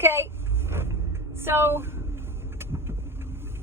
Okay, so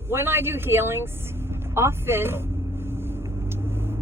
when I do healings, often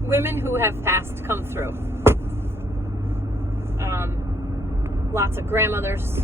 women who have passed come through. Lots of grandmothers,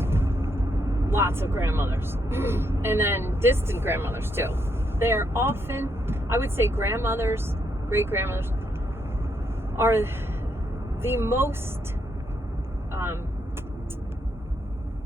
and then distant grandmothers too. They're often, I would say, grandmothers, great-grandmothers are the most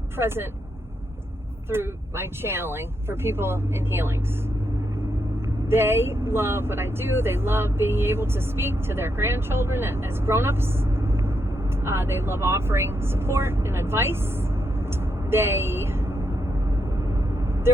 present through my channeling for people in healings. They love what I do. They love being able to speak to their grandchildren as grown-ups. They love offering support and advice. They're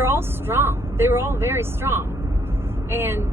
all strong. They were all very strong. And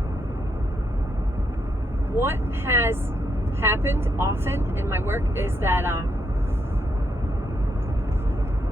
what has happened often in my work is that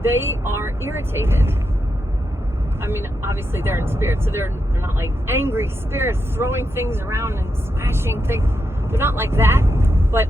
they are irritated. I mean, obviously they're in spirit, so they're not like angry spirits throwing things around and smashing things. They're not like that, but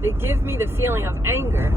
they give me the feeling of anger.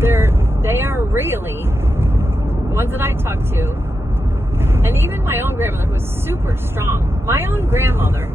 They are really the ones that I talk to, and even my own grandmother was super strong. My own grandmother,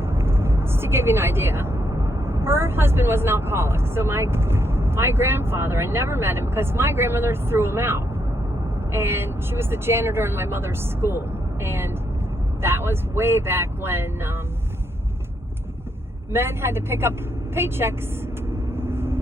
just to give you an idea, her husband was an alcoholic. So my grandfather, I never met him because my grandmother threw him out. And she was the janitor in my mother's school. And that was way back when men had to pick up paychecks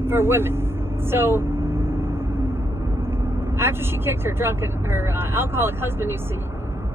for women. So after she kicked her alcoholic husband used to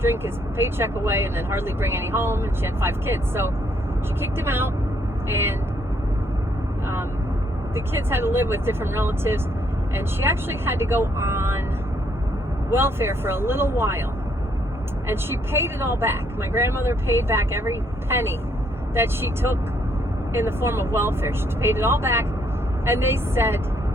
drink his paycheck away and then hardly bring any home, and she had 5 kids. So she kicked him out, and the kids had to live with different relatives, and she actually had to go on welfare for a little while, and she paid it all back. My grandmother paid back every penny that she took in the form of welfare. She paid it all back, and they said,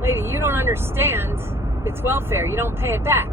"Lady, you don't understand. It's welfare. You don't pay it back."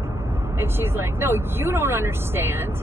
And she's like, "No, you don't understand.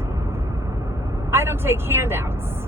I don't take handouts."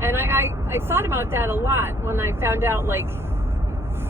And I thought about that a lot when I found out, like,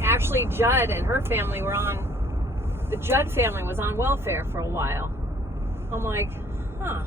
actually Judd and her family the Judd family was on welfare for a while. I'm like, huh.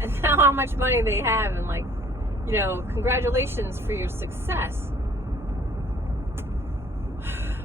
And now how much money they have, and like, you know, congratulations for your success.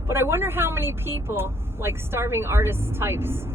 But I wonder how many people, like starving artist types,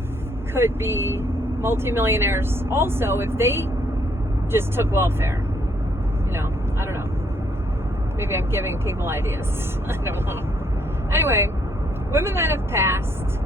could be multimillionaires also if they just took welfare. You know, I don't know. Maybe I'm giving people ideas. I don't know. Anyway, women that have passed,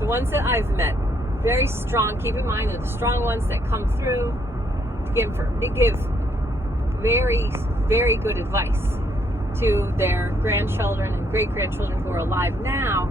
the ones that I've met, very strong. Keep in mind, they're the strong ones that come through to give very, very good advice to their grandchildren and great-grandchildren who are alive now.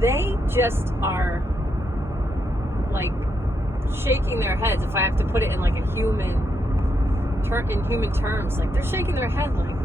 They just are like shaking their heads, if I have to put it in like a human terms. Like, they're shaking their head like,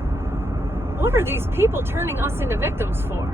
what are these people turning us into victims for?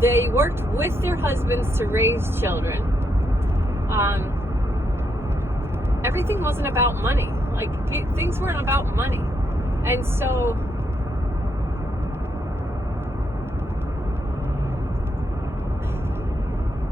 They worked with their husbands to raise children. Everything wasn't about money. Like, things weren't about money. And so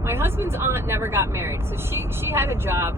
my husband's aunt never got married. So she had a job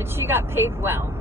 and she got paid well.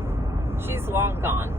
She's long gone.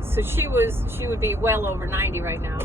So she would be well over 90 right now.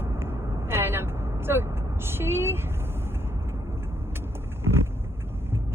And so she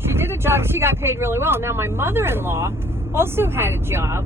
did a job. She got paid really well. Now my mother-in-law also had a job,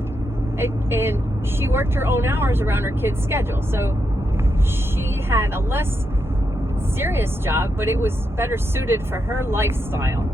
and she worked her own hours around her kids' schedule. So she had a less serious job, but it was better suited for her lifestyle.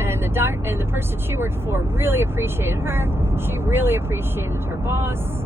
And the person she worked for really appreciated her. She really appreciated her boss.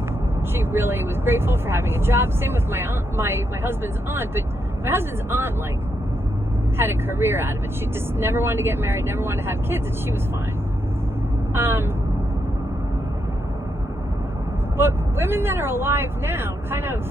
She really was grateful for having a job. Same with my aunt, my husband's aunt. But my husband's aunt, like, had a career out of it. She just never wanted to get married, never wanted to have kids, and she was fine. But women that are alive now, kind of,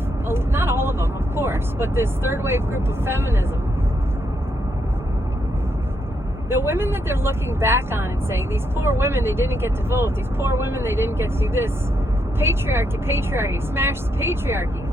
not all of them, of course, but this third wave group of feminism, the women that they're looking back on and saying, these poor women, they didn't get to vote. These poor women, they didn't get to do this. Patriarchy, smash the patriarchy.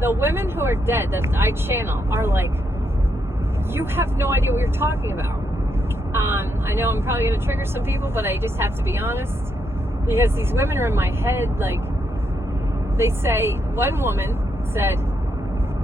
the women who are dead that I channel are like, you have no idea what you're talking about. I know I'm probably going to trigger some people, but I just have to be honest, because these women are in my head. Like, they say, one woman said,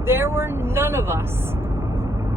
there were none of us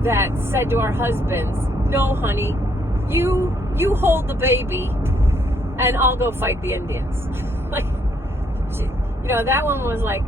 that said to our husbands, no, honey, you hold the baby and I'll go fight the Indians. Like, you know, that one was like,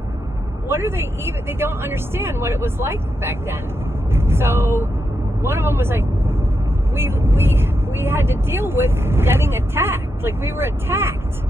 what are they even, they don't understand what it was like back then. So one of them was like, we had to deal with getting attacked. Like, we were attacked.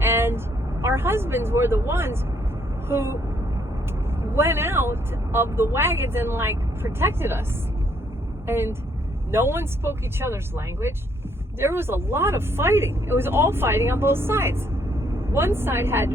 And our husbands were the ones who went out of the wagons and like protected us. And no one spoke each other's language. There was a lot of fighting. It was all fighting on both sides. One side had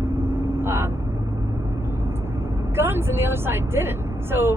guns and the other side didn't. So,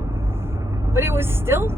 but it was still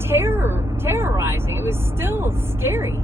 terrorizing. It was still scary.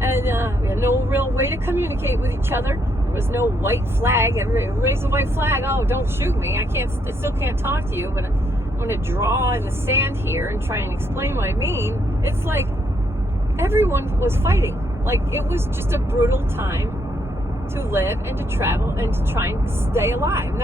And we had no real way to communicate with each other. There was no white flag. Everybody raise a white flag. Oh, don't shoot me. I still can't talk to you, but I'm going to draw in the sand here and try and explain what I mean. It's like everyone was fighting. Like, it was just a brutal time to live and to travel and to try and stay alive.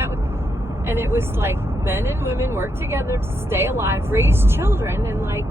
And it was like men and women worked together to stay alive, raise children, and like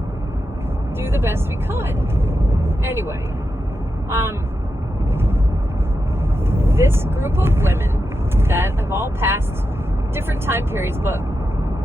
do the best we could. Anyway, this group of women that have all passed different time periods, but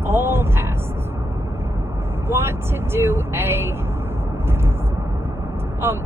all passed, want to do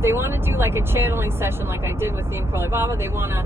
they want to do like a channeling session like I did with Neem Karoli Baba. They want to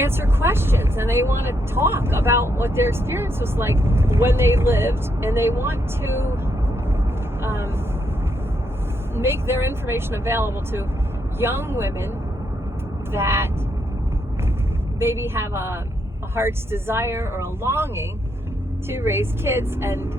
answer questions and they want to talk about what their experience was like when they lived, and they want to make their information available to young women that maybe have a heart's desire or a longing to raise kids and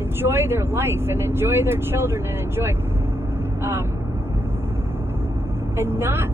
enjoy their life and enjoy their children and enjoy and not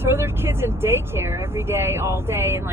throw their kids in daycare every day, all day, and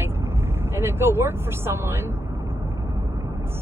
then go work for someone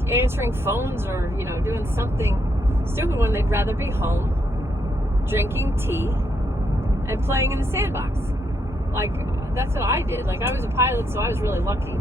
answering phones or, you know, doing something stupid when they'd rather be home drinking tea and playing in the sandbox. Like, that's what I did. Like, I was a pilot, so I was really lucky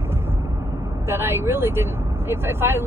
that I really didn't. If I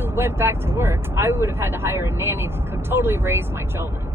went back to work, I would have had to hire a nanny that could totally raise my children,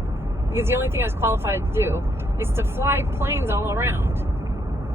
because the only thing I was qualified to do is to fly planes all around,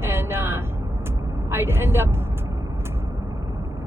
and I'd end up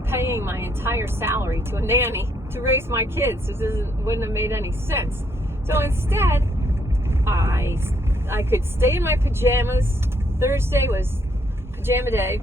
paying my entire salary to a nanny to raise my kids. This wouldn't have made any sense. So instead, I could stay in my pajamas. Thursday was pajama day,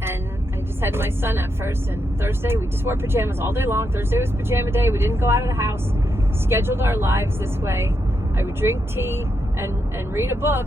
and I just had my son at first, and Thursday we just wore pajamas all day long. Thursday was pajama day. We didn't go out of the house. Scheduled our lives this way. I would drink tea and read a book,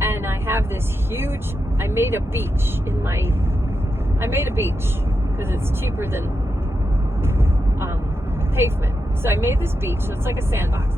and I have this huge, I made a beach because it's cheaper than pavement. So I made this beach, so it's like a sandbox,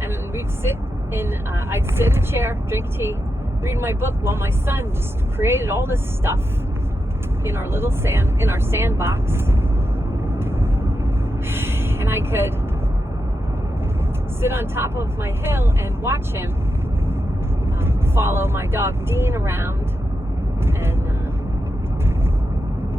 and we'd I'd sit in a chair, drink tea, read my book, while my son just created all this stuff in our sandbox. And I could sit on top of my hill and watch him follow my dog Dean around, and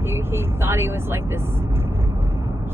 he thought he was like this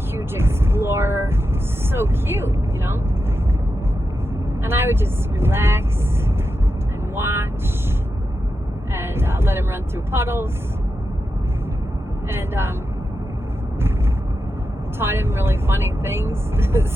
huge explorer, so cute, you know. And I would just relax and watch and let him run through puddles, and taught him really funny things.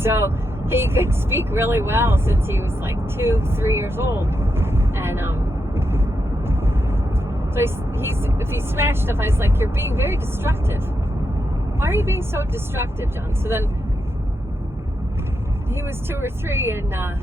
So he could speak really well since he was like 2-3 years old. And so if he smashed stuff, I was like, you're being very destructive. Why are you being so destructive, John? So then he was 2 or 3, and I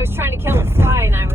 was trying to kill a fly, and I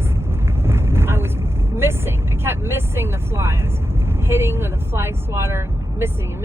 was missing. I kept missing the fly. I was hitting with a fly swatter, missing. And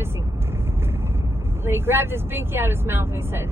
he grabbed his binky out of his mouth and he said,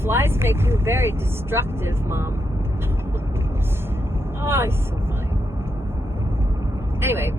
"Flies make you very destructive, Mom." Oh, he's so funny. Anyway,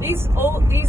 these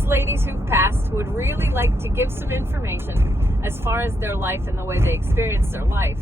ladies who've passed would really like to give some information as far as their life and the way they experience their life.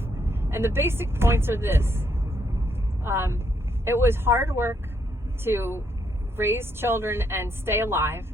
And the basic points are this. It was hard work to raise children and stay alive.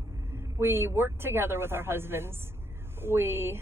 We worked together with our husbands. We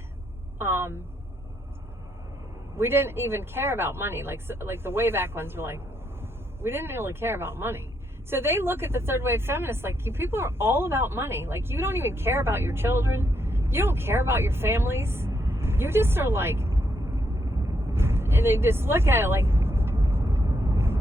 didn't even care about money. Like the way back ones were like, we didn't really care about money. So they look at the third wave feminists like, you people are all about money. Like, you don't even care about your children. You don't care about your families. You just are like, and they just look at it like,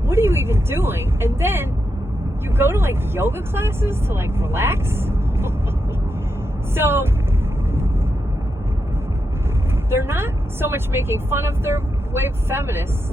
what are you even doing? And then you go to like yoga classes to like relax. So they're not so much making fun of third wave feminists.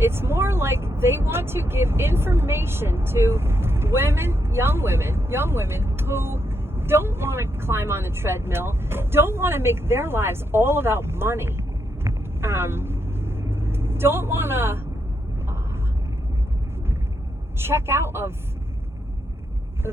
It's more like they want to give information to young women who don't want to climb on the treadmill, don't want to make their lives all about money, don't want to check out of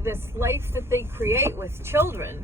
this life that they create with children.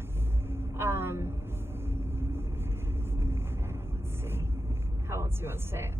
Let's see, how else do you want to say it?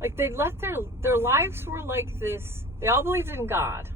Like, they left their lives were like this. They all believed in God.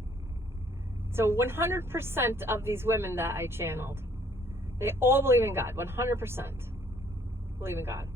So 100% of these women that I channeled, they all believe in God. 100% believe in God.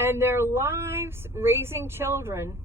And their lives raising children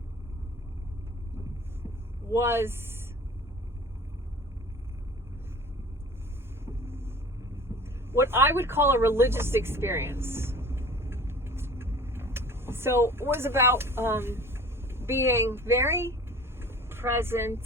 was what I would call a religious experience. So it was about being very present,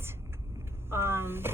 and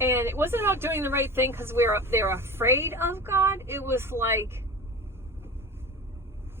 it wasn't about doing the right thing because they were afraid of God. It was like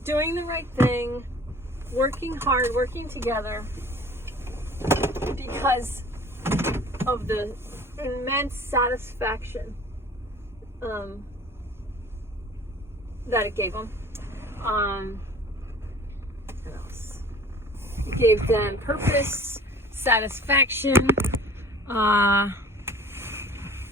doing the right thing, working hard, working together, because of the immense satisfaction that it gave them. What else? It gave them purpose, satisfaction.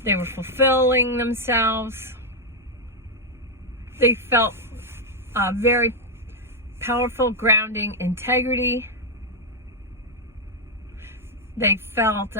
They were fulfilling themselves. They felt very powerful, grounding integrity. They felt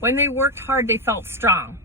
when they worked hard, they felt strong.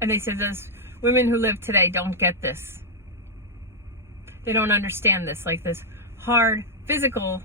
And they said those women who live today don't get this. They don't understand this, like this hard physical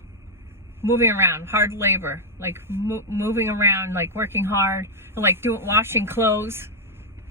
moving around, hard labor, like moving around, like working hard, and like washing clothes.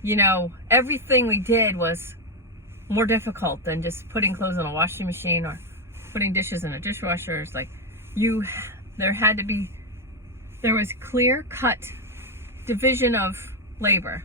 You know, everything we did was more difficult than just putting clothes in a washing machine or putting dishes in a dishwasher. It's like there was clear cut division of labor.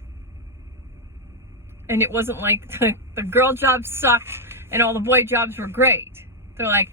And it wasn't like the girl jobs sucked and all the boy jobs were great. They're like,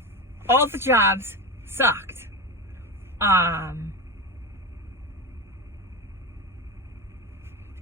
all the jobs sucked. And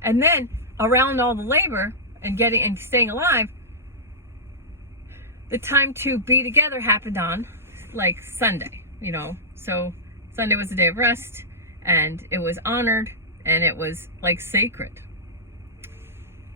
then around all the labor and staying alive, the time to be together happened on like Sunday, you know. So Sunday was the day of rest, and it was honored, and it was like sacred.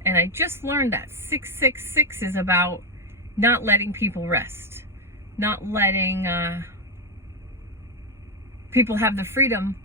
And I just learned that 666 is about not letting people rest, not letting people have the freedom,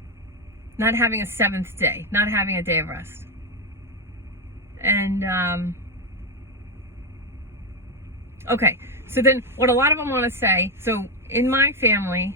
not having a seventh day, not having a day of rest. And okay, so then what a lot of them want to say, so in my family,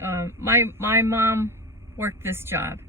my mom worked this job.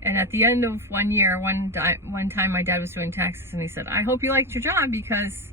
And at the end of one year, one time my dad was doing taxes, and he said, I hope you liked your job, because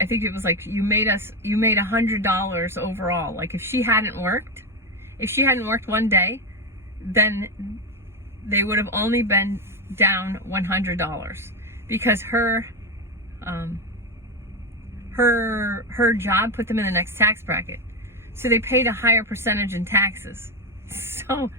I think it was like, you made $100 overall. Like, if she hadn't worked one day, then they would have only been down $100, because her job put them in the next tax bracket. So they paid a higher percentage in taxes. So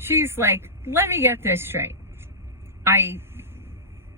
she's like, let me get this straight. I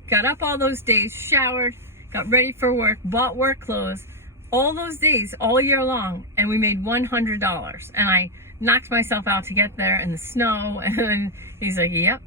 got up all those days, showered, got ready for work, bought work clothes, all those days, all year long, and we made $100. And I knocked myself out to get there in the snow. And then he's like, yep,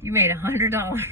you made $100.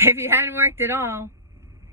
If you hadn't worked at all,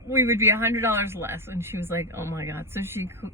we would be $100 less. And she was like, oh my God. So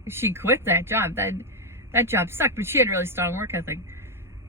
she quit that job. That job sucked, but she had really strong work ethic.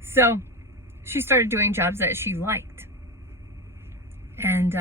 So she started doing jobs that she liked. And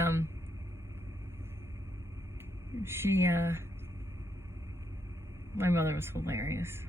my mother was hilarious.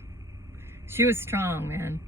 She was strong, man.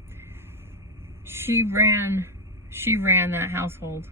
She ran that household.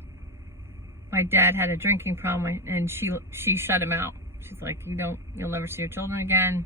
My dad had a drinking problem, and she shut him out. She's like, you'll never see your children again.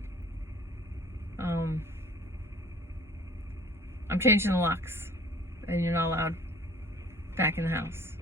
I'm changing the locks, and you're not allowed back in the house.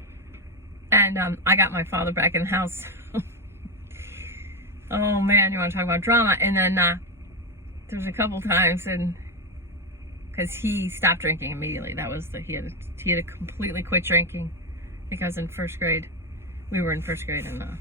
And I got my father back in the house. Oh man, you want to talk about drama? And then there's a couple times, and because he stopped drinking immediately. That was he had to completely quit drinking. I think I was in first grade. We were in first grade, and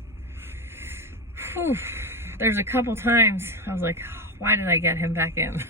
there's a couple times I was like, why did I get him back in?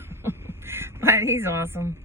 But he's awesome,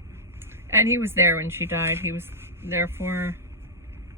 and he was there when she died. He was there for her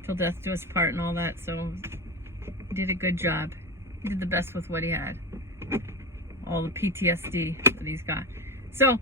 till death do us part and all that. So he did a good job. He did the best with what he had. All the PTSD that he's got. So,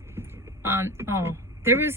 there was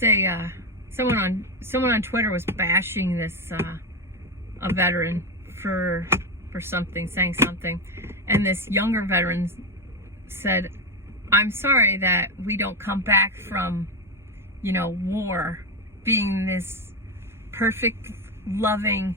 someone on Twitter was bashing this a veteran for something, saying something, and this younger veteran said, "I'm sorry that we don't come back from, war, being this perfect, loving,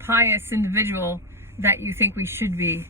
pious individual that you think we should be,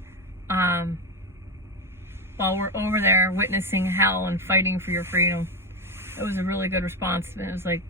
while we're over there witnessing hell and fighting for your freedom." It was a really good response. And it was like,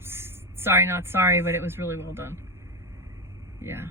sorry, not sorry, but it was really well done. Yeah.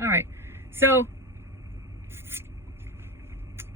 All right. So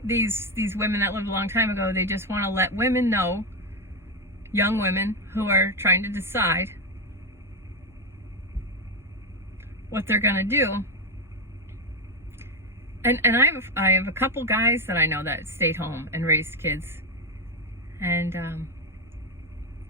these women that lived a long time ago, they just want to let women know, young women who are trying to decide what they're going to do. And I have a couple guys that I know that stayed home and raised kids. And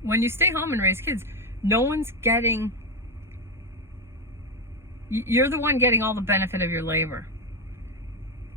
when you stay home and raise kids, no one's getting... You're the one getting all the benefit of your labor.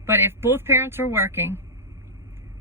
But if both parents are working,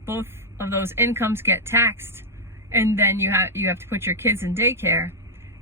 both of those incomes get taxed, and then you have to put your kids in daycare,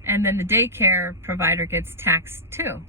and then the daycare provider gets taxed too.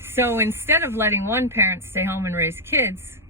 So instead of letting one parent stay home and raise kids,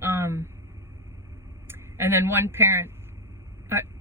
and then one parent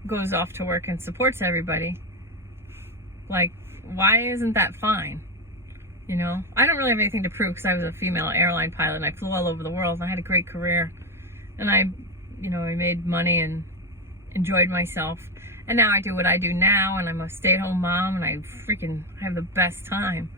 goes off to work and supports everybody, like, why isn't that fine? I don't really have anything to prove because I was a female airline pilot and I flew all over the world and I had a great career, and I made money and enjoyed myself, and now I do what I do now, and I'm a stay-at-home mom, and I have the best time.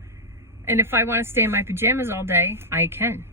And if I want to stay in my pajamas all day, I can.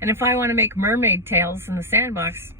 And if I want to make mermaid tails in the sandbox,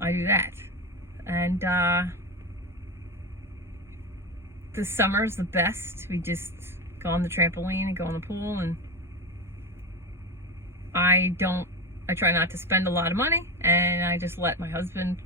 I do that. And the summer is the best. We just go on the trampoline and go in the pool, and I try not to spend a lot of money, and I just let my husband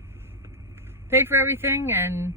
pay for everything, and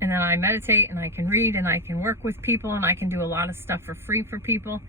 then I meditate, and I can read, and I can work with people, and I can do a lot of stuff for free for people.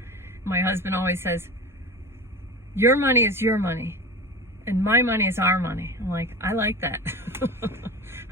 My husband always says, your money is your money, and my money is our money. I'm like, I like that.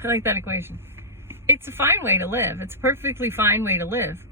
I like that equation. It's a fine way to live. It's a perfectly fine way to live.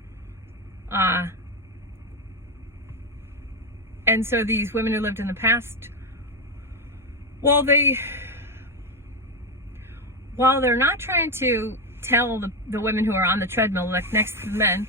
And so these women who lived in the past, while they're not trying to tell the women who are on the treadmill like next to the men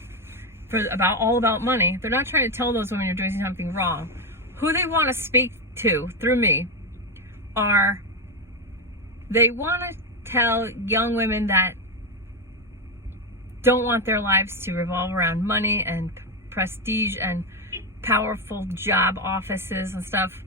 all about money, they're not trying to tell those women you're doing something wrong. Who they want to speak to through me they want to tell young women that don't want their lives to revolve around money and prestige and powerful job offices and stuff.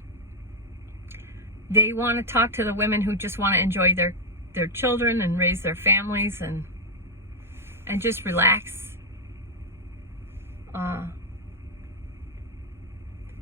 They want to talk to the women who just want to enjoy their children and raise their families and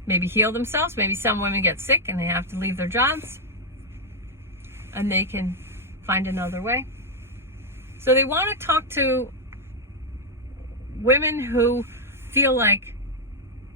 maybe heal themselves. Maybe some women get sick and they have to leave their jobs, and they can find another way. So they want to talk to women who feel like,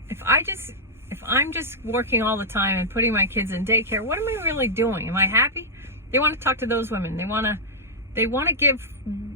if I'm just working all the time and putting my kids in daycare, what am I really doing? Am I happy? They want to talk to those women. They want to give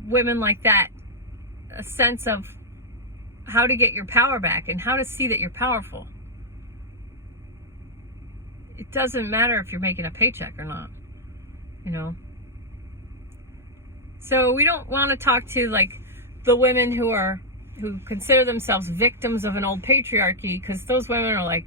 women like that a sense of how to get your power back and how to see that you're powerful. It doesn't matter if you're making a paycheck or not, you know. So we don't want to talk to like the women who consider themselves victims of an old patriarchy, because those women are like,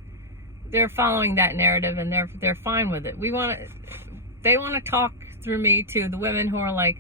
they're following that narrative and they're fine with it. They want to talk through me to the women who are like,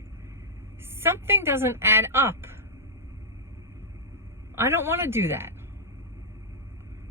something doesn't add up. I don't want to do that.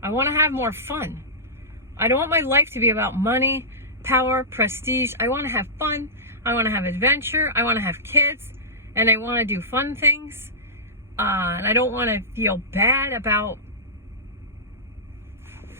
I want to have more fun. I don't want my life to be about money, power, prestige. I want to have fun. I want to have adventure. I want to have kids, and I want to do fun things. And I don't want to feel bad about,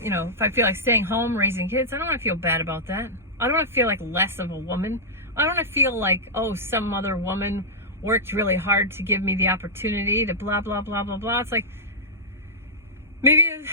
you know, if I feel like staying home, raising kids. I don't want to feel bad about that. I don't want to feel like less of a woman. I don't want to feel like, oh, some other woman worked really hard to give me the opportunity to blah, blah, blah, blah, blah. It's like, maybe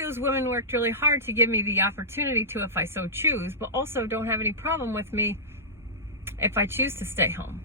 those women worked really hard to give me the opportunity to, if I so choose, but also don't have any problem with me if I choose to stay home.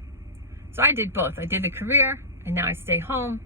So I did both. I did the career, and now I stay home.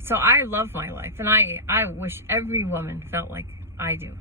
So I love my life, and I wish every woman felt like I do.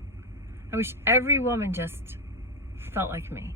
I wish every woman just felt like me.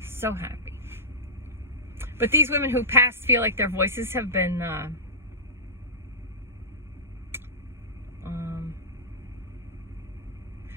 So happy. But these women who passed feel like their voices have been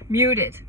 muted.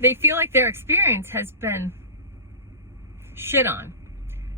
They feel like their experience has been shit on.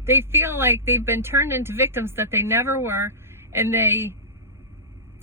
They feel like they've been turned into victims that they never were, and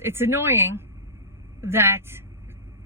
it's annoying that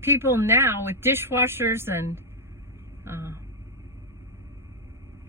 people now with dishwashers and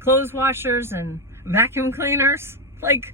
clothes washers and vacuum cleaners, like,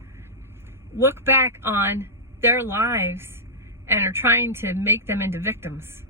look back on their lives and are trying to make them into victims.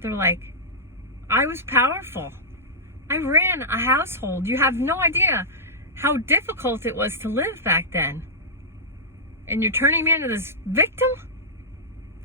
They're like, I was powerful. I ran a household. You have no idea how difficult it was to live back then. And you're turning me into this victim?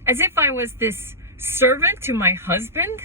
As if I was this servant to my husband?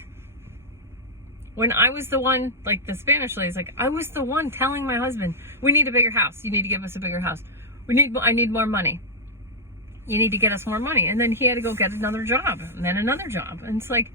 When I was the one, like the Spanish lady's like, I was the one telling my husband, we need a bigger house. You need to give us a bigger house. I need more money. You need to get us more money. And then he had to go get another job, and then another job. And it's like,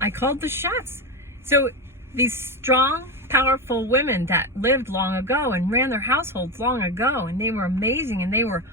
I called the shots. So these strong, powerful women that lived long ago and ran their households long ago, and they were amazing, and they were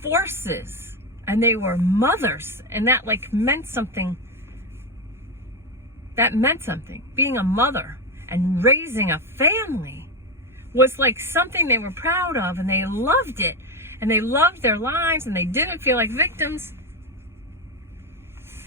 forces, and they were mothers, and that like meant something. That meant something. Being a mother and raising a family was like something they were proud of, and they loved it, and they loved their lives, and they didn't feel like victims.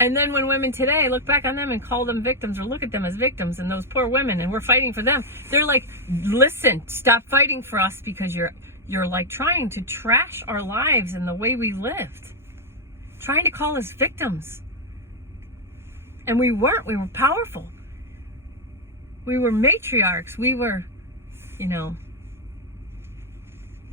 And then when women today look back on them and call them victims, or look at them as victims, and those poor women, and we're fighting for them, they're like, listen, stop fighting for us, because you're like trying to trash our lives and the way we lived, trying to call us victims. And we weren't. We were powerful. We were matriarchs. We were,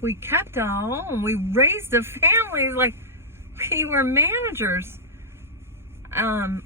we kept a home. We raised a family. Like, we were managers. Okay.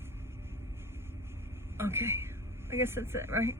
I guess that's it, right?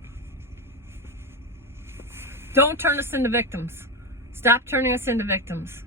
Don't turn us into victims. Stop turning us into victims.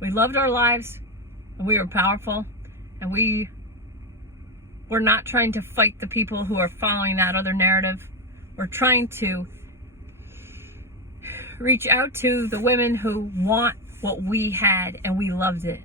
We loved our lives, and we were powerful. And we were not trying to fight the people who are following that other narrative. We're trying to reach out to the women who want what we had, and we loved it.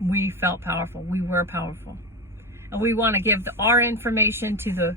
We felt powerful. We were powerful. And we want to give our information to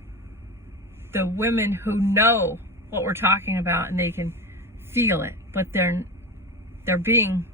the women who know what we're talking about, and they can feel it, but they're being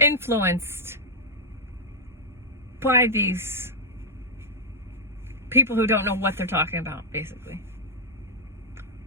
influenced by these people who don't know what they're talking about, basically.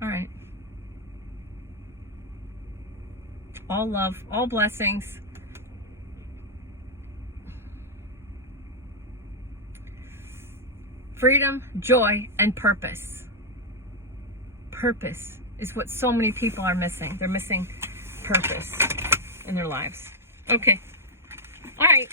All right. All love, all blessings. Freedom, joy, and purpose. Purpose is what so many people are missing. They're missing purpose in their lives. Okay. All right.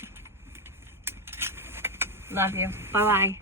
Love you. Bye-bye.